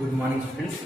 Good morning, students.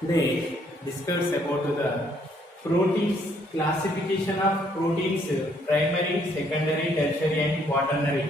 Today, discuss about the proteins classification of proteins primary, secondary, tertiary, and quaternary.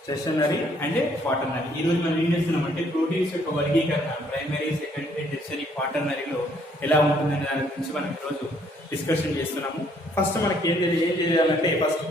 Stationary and quaternary. ఈ రోజు మనం ఏం చేస్తున్నామంటే ప్రోటీన్స్ యొక్క వర్గీకరణ ప్రైమరీ, సెకండరీ, టెర్షరీ, క్వాటర్నరీలో ఎలా ఉంటుందనే దాని గురించి మనం ఈరోజు డిస్కషన్ చేస్తున్నాము. ఫస్ట్ మనకి ఏం తెలియాలంటే first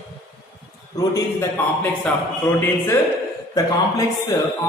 proteins the complex of proteins the complex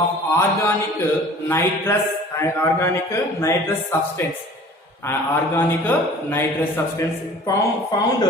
of organic nitrous substance found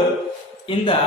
in the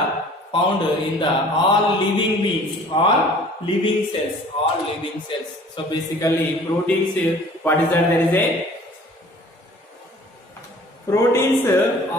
all living beings, all living cells. So basically proteins, what is that? There is a proteins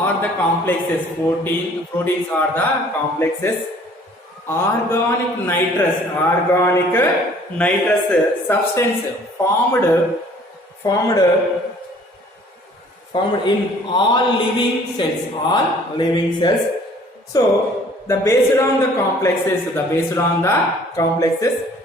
are the complexes. Proteins are the complexes. Organic nitrous substance formed in all living cells. So based on the complexes,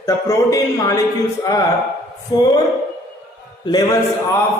the protein molecules are four levels of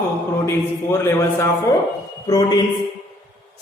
proteins.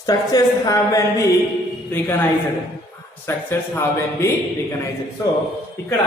Structures have been recognized. So ఇక్కడ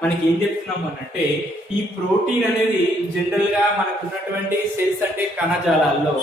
మనకి ఏం చెప్తున్నాము అంటే ఈ ప్రోటీన్ అనేది జనరల్ గా మనకు ఉన్నటువంటి సెల్స్ అంటే కణజాలాల్లో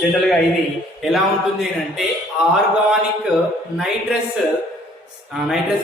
జనరల్ గా ఇది ఎలా ఉంటుంది అంటే ఆర్గానిక్ నైట్రస్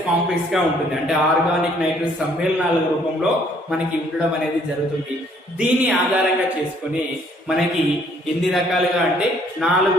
కాంప్లెక్స్ గా ఉంటుంది. అంటే ఆర్గానిక్ నైట్రస్ సమ్మేళనాల రూపంలో మనకి ఉండడం అనేది జరుగుతుంది. దీన్ని ఆధారంగా చేసుకుని మనకి ఎన్ని రకాలుగా అంటే 4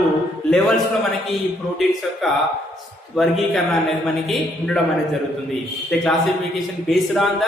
లెవెల్స్ లో మనకి ఈ ప్రోటీన్స్ యొక్క వర్గీకరణ అనేది మనకి ఉండడం అనేది జరుగుతుంది. The classification based on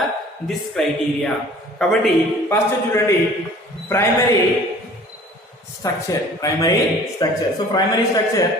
this criteria. కాబట్టి ఫస్ట్ చూడండి primary structure. So primary structure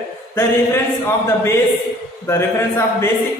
the reference of basic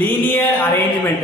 linear arrangement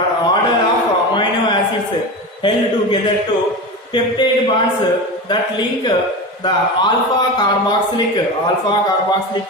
or order of amino acids held together to peptide bonds that link the alpha carboxylic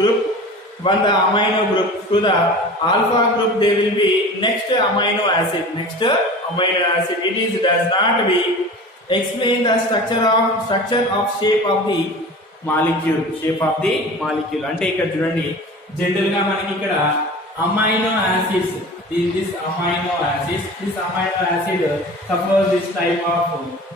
group when the amino group to the alpha group. They will be next amino acid. It is does not be explain the structure of shape of the molecule. అంటే ఇక్కడ చూడండి జనరల్ గా మనకి ఇక్కడ amino acids, this amino acid suppose this type of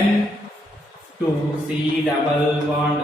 N2C double bond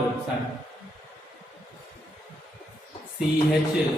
CHR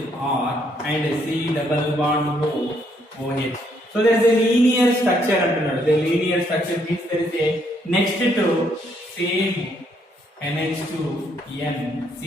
and C double bond OH. So there is a linear structure antunnadu. The linear structure means there is a next to same NH2 N C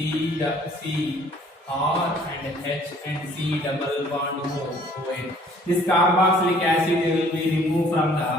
R and H and C double bond OH. This carboxylic acid will be removed from the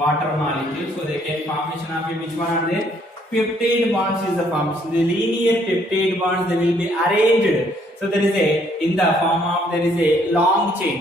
water molecule. So they get formation of which one are they? Peptide bonds is the formation. The linear peptide bonds, they will be arranged. So there is in the form of long chain.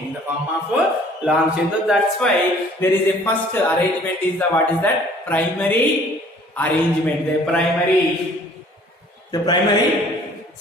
So that's why there is a first arrangement is what is that? Primary arrangement. The primary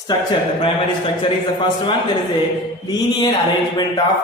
structure. The primary structure is the first one. There is a linear arrangement of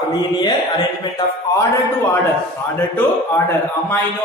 order to order amino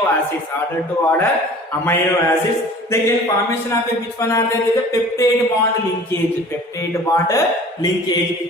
acids. They get formation of which one are there? Is a peptide bond linkage.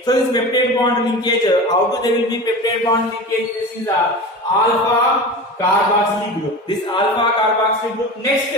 So this peptide bond linkage, how do they will be peptide bond linkage? This is a alpha carboxylic group. This alpha carboxylic group next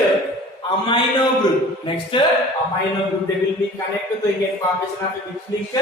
amino group they will be connected to again formation of which link?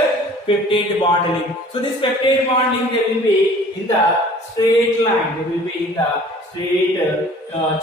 Peptide bond link. So this peptide bond link, they will be in the straight line, they will be in the straight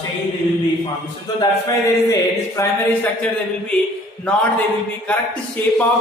chain, they will be formation. So that's why there is this primary structure, they will be correct shape of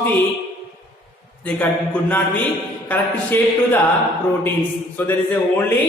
they could not be correct shape to the proteins. So there is only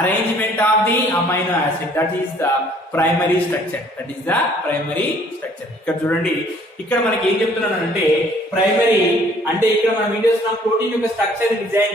arrangement of the amino acid. That is the primary structure. ఇక్కడ చూడండి, ఇక్కడ మనకి ఏం చెప్తున్నానంటే ప్రైమరీ అంటే ఇక్కడ మనం ఏం చేస్తున్నాం, ప్రోటీన్ యొక్క స్ట్రక్చర్ డిజైన్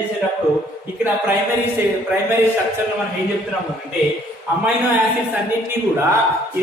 చేసేటప్పుడు ఇక్కడ ప్రైమరీ స్ట్రక్చర్ లో మనం ఏం చెప్తున్నాము అంటే అమైనో యాసిడ్స్ అన్నింటినీ కూడా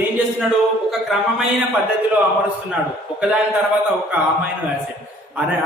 ఏం చేస్తున్నాడు, ఒక క్రమమైన పద్ధతిలో అమరుస్తున్నాడు, ఒకదాని తర్వాత ఒక అమైనో యాసిడ్.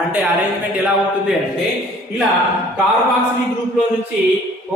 అంటే అరేంజ్మెంట్ ఎలా ఉంటుంది అంటే ఇలా కార్బాక్సిలిక్ గ్రూప్ లో నుంచి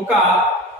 ఒక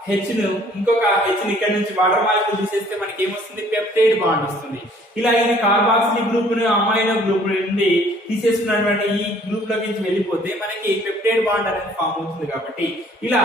హెచ్ ను ఇంకొక హెచ్ ని ఇక్కడ నుంచి వాటర్ మాలిక్యూల్ తీసేస్తే మనకి ఏమొస్తుంది, పెప్టైడ్ బాండ్ వస్తుంది. ఇలా ఇది కార్బాక్సిలిక్ గ్రూప్ ను అమైనో గ్రూప్ నుండి తీసేసుకున్నటువంటి ఈ గ్రూప్ లోకి నుంచి వెళ్ళిపోతే మనకి పెప్టైడ్ బాండ్ అనేది ఫామ్ అవుతుంది. కాబట్టి ఇలా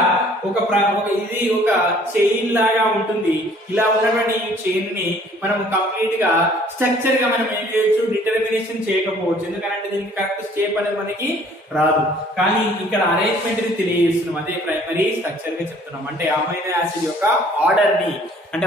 ఇది ఒక చైన్ లాగా ఉంటుంది. ఇలా ఉన్నటువంటి ఈ చైన్ ని మనం కంప్లీట్ గా స్ట్రక్చర్ గా మనం ఏం చేయొచ్చు, డిటర్మినేషన్ చేయకపోవచ్చు. ఎందుకంటే దీనికి కరెక్ట్ షేప్ అనేది మనకి రాదు. కానీ ఇక్కడ అరేంజ్మెంట్ ని తెలియజేస్తున్నాం, అదే ప్రైమరీ స్ట్రక్చర్ గా చెప్తున్నాం. అంటే అమైనో యాసిడ్ యొక్క ఆర్డర్ ని, అంటే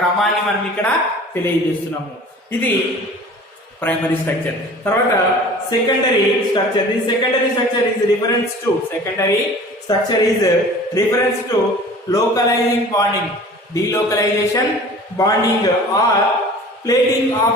క్రమాన్ని మనం ఇక్కడ తెలియజేస్తున్నాము. ఇది ప్రైమరీ స్ట్రక్చర్. తర్వాత secondary structure. The secondary structure is reference to secondary structure is reference to localizing bonding, delocalization, bonding or plating of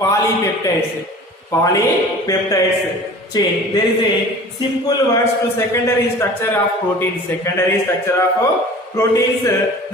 polypeptides chain. There is a simple words to secondary structure of proteins. Secondary structure of proteins,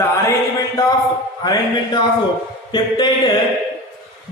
the arrangement of peptide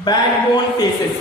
backbone phases.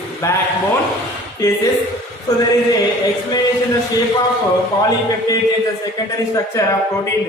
So there is a explanation the shape of polypeptide in the secondary structure of protein.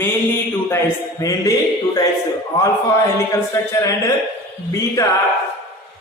Mainly two types, alpha helical structure and beta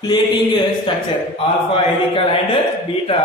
plating structure. Alpha helical and beta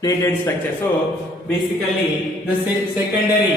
plated structure. So basically the secondary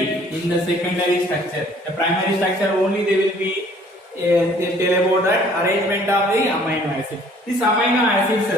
structure, the primary structure only they will be they tell about that arrangement of the amino acid. These amino acids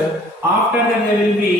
after that they will be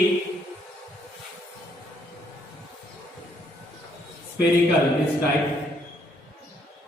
spherical, this type.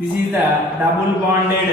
This is the double bonded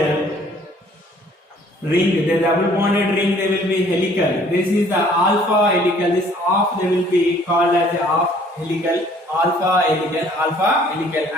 ring. The double bonded ring they will be helical. This is the alpha helical. This half they will be called as a half helical, alpha helical,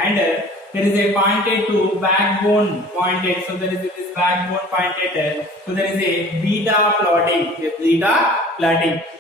and there is a pointed to backbone pointed. So there is this backbone pointed. So there is a beta plotting.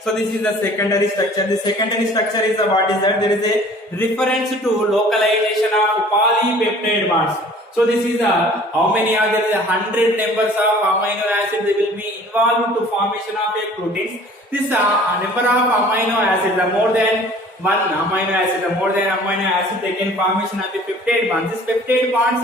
So this is the secondary structure. The secondary structure is what is that? There is a reference to localization of polypeptide bonds. So this is how many are there? 100 numbers of amino acid they will be involved to formation of a proteins. This number of amino acid, the more than one amino acid, the more than amino acid they can formation of the peptide bonds. This peptide bonds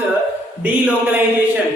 delocalization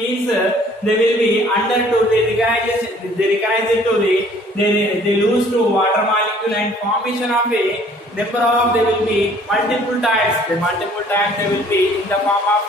means they will be under to the recognize it to the they lose to water molecule and formation of a number of they will be multiple times they will be in the form of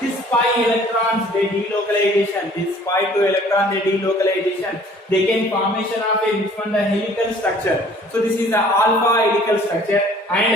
this pi electrons they delocalization, this pi 2 electron they delocalization, they can formation of a which one the helical structure. So this is the alpha helical structure, and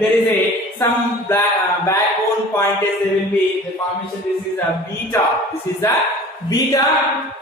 there is a some backbone pointers they will be the formation. This is a beta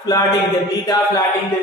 flotting, they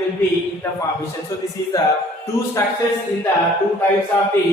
will be in the formation. So this is the two structures in the two types of the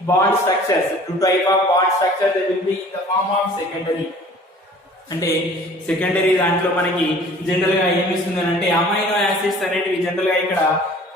bond structures. Two type of bond structure they will be in the form of secondary. అంటే సెకండరీ దాంట్లో మనకి జనరల్ గా ఏమిస్తుంది అంటే amino acids అనేటివి జనరల్ గా ఇక్కడ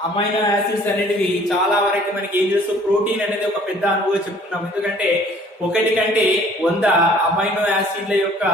amino acids అనేటివి చాలా వరకు మనకి ఏం చేస్తూ ప్రోటీన్ అనేది ఒక పెద్ద అనుభవం చెప్పుకున్నాం. ఎందుకంటే 1 కంటే 100 అమైనో యాసిడ్ల యొక్క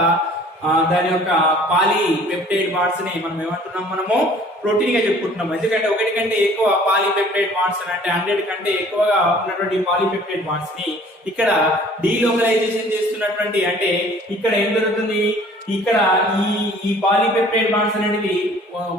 దాని యొక్క పాలీపెప్టైడ్ బాండ్స్ ని మనం ఏమంటున్నాం, మనము ప్రోటీన్ గా చెప్పుకుంటున్నాం. ఎందుకంటే 1 కంటే ఎక్కువ పాలీపెప్టైడ్ బాండ్స్ అంటే 100 కంటే ఎక్కువగా ఉన్నటువంటి పాలీపెప్టైడ్ బాండ్స్ ని ఇక్కడ డీలోకలైజేషన్ చేస్తున్నటువంటి, అంటే ఇక్కడ ఏం జరుగుతుంది, ఇక్కడ ఈ పాలీపెప్టైడ్ బాండ్స్ అనేటివి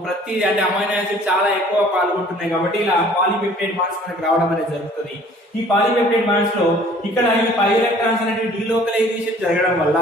ప్రతి అంటే అమైనో యాసిడ్ చాలా ఎక్కువ పాల్గొంటున్నాయి కాబట్టి ఇలా పాలీపెప్టైడ్ బాండ్స్ మనకు రావడం అనేది జరుగుతుంది. ఈ పాలీపెప్టైడ్ బాండ్స్ లో ఇక్కడ ఈ పై ఎలక్ట్రాన్స్ అనేటివి డీలోకలైజేషన్ జరగడం వల్ల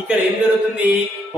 ఇక్కడ ఏం జరుగుతుంది,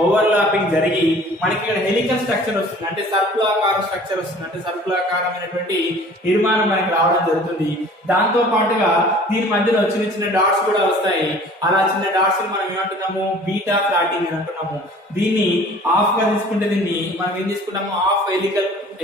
ఓవర్లాపింగ్ జరిగి మనకి ఇక్కడ హెలికల్ స్ట్రక్చర్ వస్తుంది, అంటే సర్కులాకార స్ట్రక్చర్ వస్తుంది, అంటే సర్కులాకారమైనటువంటి నిర్మాణం మనకి రావడం జరుగుతుంది. దాంతో పాటుగా దీని మధ్యలో చిన్న చిన్న డాట్స్ కూడా వస్తాయి. అలా చిన్న డాట్స్ మనం ఏమంటున్నాము, బీటా ఫ్లాటింగ్ అని అంటున్నాము. దీన్ని ఆఫ్ గా తీసుకుంటే దీన్ని మనం ఏం తీసుకున్నాము, ఆఫ్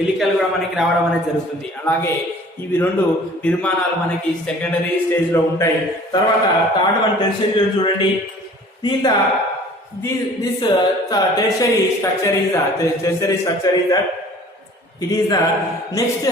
హెలికల్ కూడా మనకి రావడం అనేది జరుగుతుంది. అలాగే ఇవి రెండు నిర్మాణాలు మనకి సెకండరీ స్టేజ్ లో ఉంటాయి. తర్వాత థర్డ్ వన్ టెర్షియరీ చూడండి. this tertiary structure is that it is the next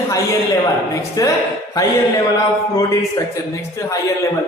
higher level of protein structure,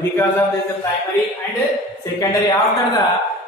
because of this the primary and secondary. After the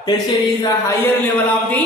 tertiary is a higher level of the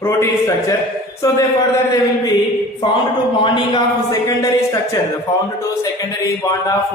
protein structure. So they further they will be found to bonding of secondary structure, found to secondary bond of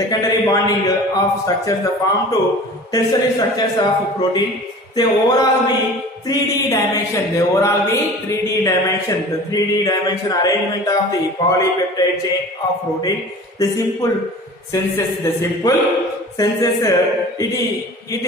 secondary bonding of structures, the form to tertiary structures of protein. They overall be 3D dimension. They overall be 3D dimension. The 3D dimension arrangement of the polypeptide chain of protein. The simple senses. The simple senses. It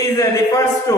is refers to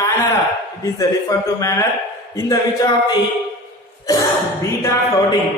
manner. It is referred to manner in the which of the beta floating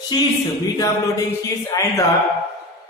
sheets and the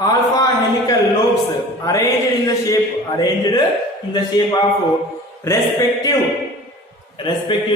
alpha helical lobes arranged in the shape of respective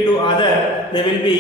to other, they will be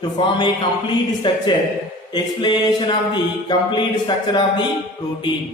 to form a complete structure. Explanation of the complete structure of the protein.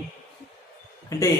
అంటే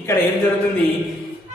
ఇక్కడ ఏం జరుగుతుంది,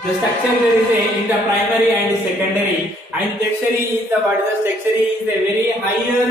the structure there is in the primary and secondary and tertiary is the tertiary is a very higher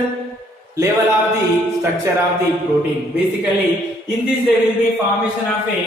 level of the structure of the protein. Basically in this there will be formation of a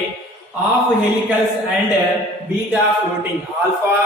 half helicals and beta floating, alpha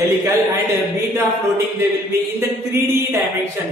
helical and beta floating. They will be in the 3D dimension.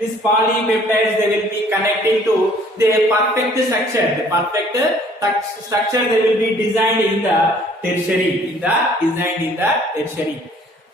This polypeptides they will be connecting to the perfect structure. They will be designed in the tertiary.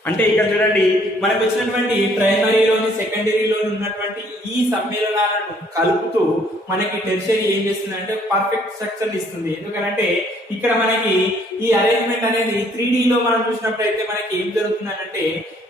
అంటే ఇక్కడ చూడండి, మనకు వచ్చినటువంటి ప్రైమరీలోని సెకండరీలోని ఉన్నటువంటి ఈ సమ్మేళనాలను కలుపుతూ మనకి టెర్షరీ ఏం చేస్తుందంటే పర్ఫెక్ట్ స్ట్రక్చర్ ఇస్తుంది. ఎందుకంటే ఇక్కడ మనకి ఈ అరేంజ్మెంట్ అనేది 3D లో మనం చూసినప్పుడైతే మనకి ఏం జరుగుతుందంటే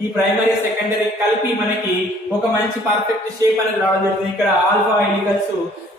ఈ ప్రైమరీ సెకండరీ కలిపి మనకి ఒక మంచి పర్ఫెక్ట్ షేప్ అనేది రావడం జరుగుతుంది. ఇక్కడ ఆల్ఫా హెలికల్స్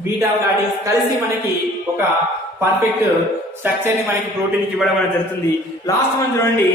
బీటా ప్లాటిన్స్ కలిసి మనకి ఒక పర్ఫెక్ట్ స్ట్రక్చర్ ని మనకి ప్రోటీన్ కి ఇవ్వడం అనేది జరుగుతుంది. లాస్ట్ వన్ చూడండి,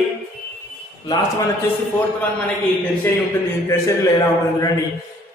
లాస్ట్ వన్ వచ్చేసి ఫోర్త్ వన్ మనకి టెర్షరీ ఉంటుంది. టెర్షరీలో ఎలా ఉంటుంది చూడండి,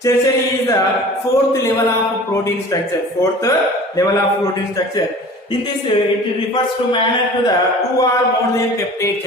tertiary is the fourth level of protein structure. In this it refers to manner to the two or more than peptide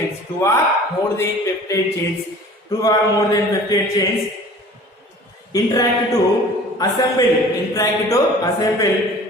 chains interact to assemble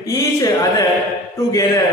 each other together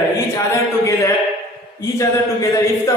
if the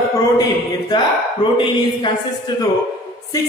protein is consist to six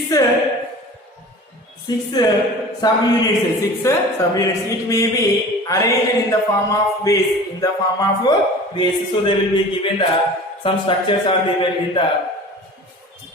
subunits. It may be arranged in the form of base. So they will be given some structures are given in the.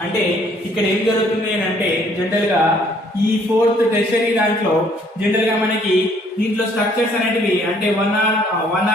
అంటే ఇక్కడ ఏం జరుగుతుంది అంటే జనరల్ గా ఈ fourth tertiary దాంట్లో జనరల్ గా మనకి దీంట్లో స్ట్రక్చర్స్ అనేటివి అంటే one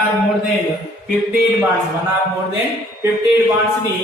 or more than peptide bonds ని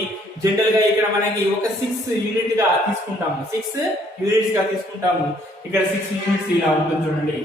జనరల్ గా ఇక్కడ మనకి ఒక 6 యూనిట్ గా తీసుకుంటాము. ఇక్కడ 6 యూనిట్స్ ఇలా ఉంటుంది చూడండి,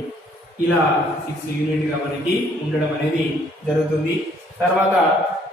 ఇలా 6 యూనిట్ గా మనకి ఉండడం అనేది జరుగుతుంది. తర్వాత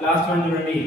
లాస్ట్ వన్ చూడండి,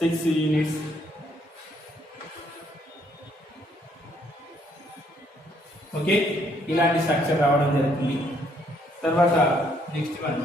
6 యూనిట్స్. ఓకే, ఇలాంటి స్ట్రక్చర్ రావడం జరుగుతుంది. తర్వాత నెక్స్ట్ వన్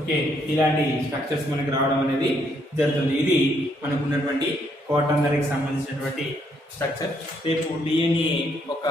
ఓకే, ఇలాంటి స్ట్రక్చర్స్ మనకి రావడం అనేది జరుగుతుంది. ఇది మనకు ఉన్నటువంటి క్వాటర్నరీకి సంబంధించినటువంటి స్ట్రక్చర్. రేపు డిఎన్ఏ ఒక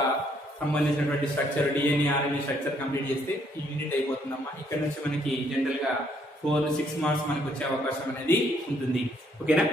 సంబంధించినటువంటి structure, DNA RNA structure complete చేస్తే ఈ యూనిట్ అయిపోతుందమ్మా. ఇక్కడ నుంచి మనకి జనరల్ గా 4-6 మార్క్స్ మనకు వచ్చే అవకాశం అనేది ఉంటుంది. ఓకేనా?